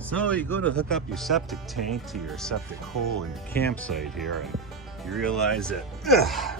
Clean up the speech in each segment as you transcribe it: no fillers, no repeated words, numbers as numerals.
So you go to hook up your septic tank to your septic hole in your campsite here, and you realize that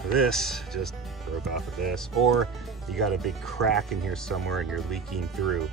this just broke off of this, or you got a big crack in here somewhere and you're leaking through.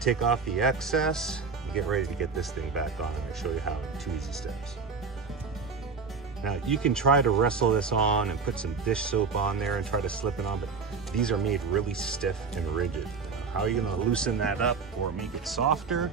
Take off the excess and get ready to get this thing back on. I'm going to show you how in 2 easy steps. Now you can try to wrestle this on and put some dish soap on there and try to slip it on, but these are made really stiff and rigid. How are you going to loosen that up or make it softer?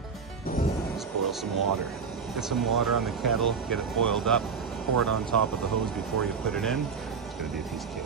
Just boil some water. Get some water on the kettle, get it boiled up, pour it on top of the hose before you put it in. It's going to be a piece of cake.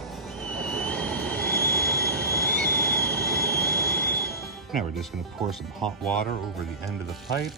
Now we're just going to pour some hot water over the end of the pipe.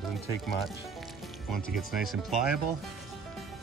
Doesn't take much. Once it gets nice and pliable,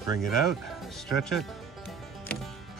bring it out, stretch it,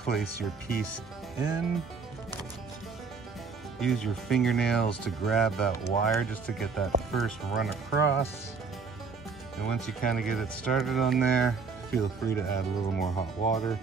place your piece in. Use your fingernails to grab that wire just to get that first run across. And once you kind of get it started on there, feel free to add a little more hot water.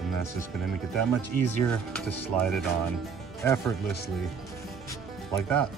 And that's just going to make it that much easier to slide it on effortlessly, like that.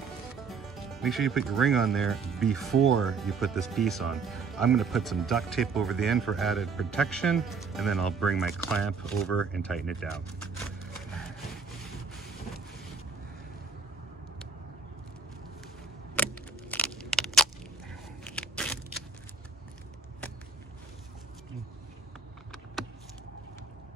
Make sure you put your ring on there before you put this piece on. I'm going to put some duct tape over the end for added protection, and then I'll bring my clamp over and tighten it down.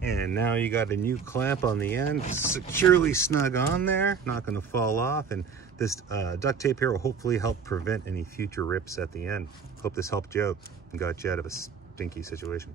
And now you got a new clamp on the end, securely snug on there, not going to fall off. And this duct tape here will hopefully help prevent any future rips at the end. Hope this helped you out and got you out of a stinky situation.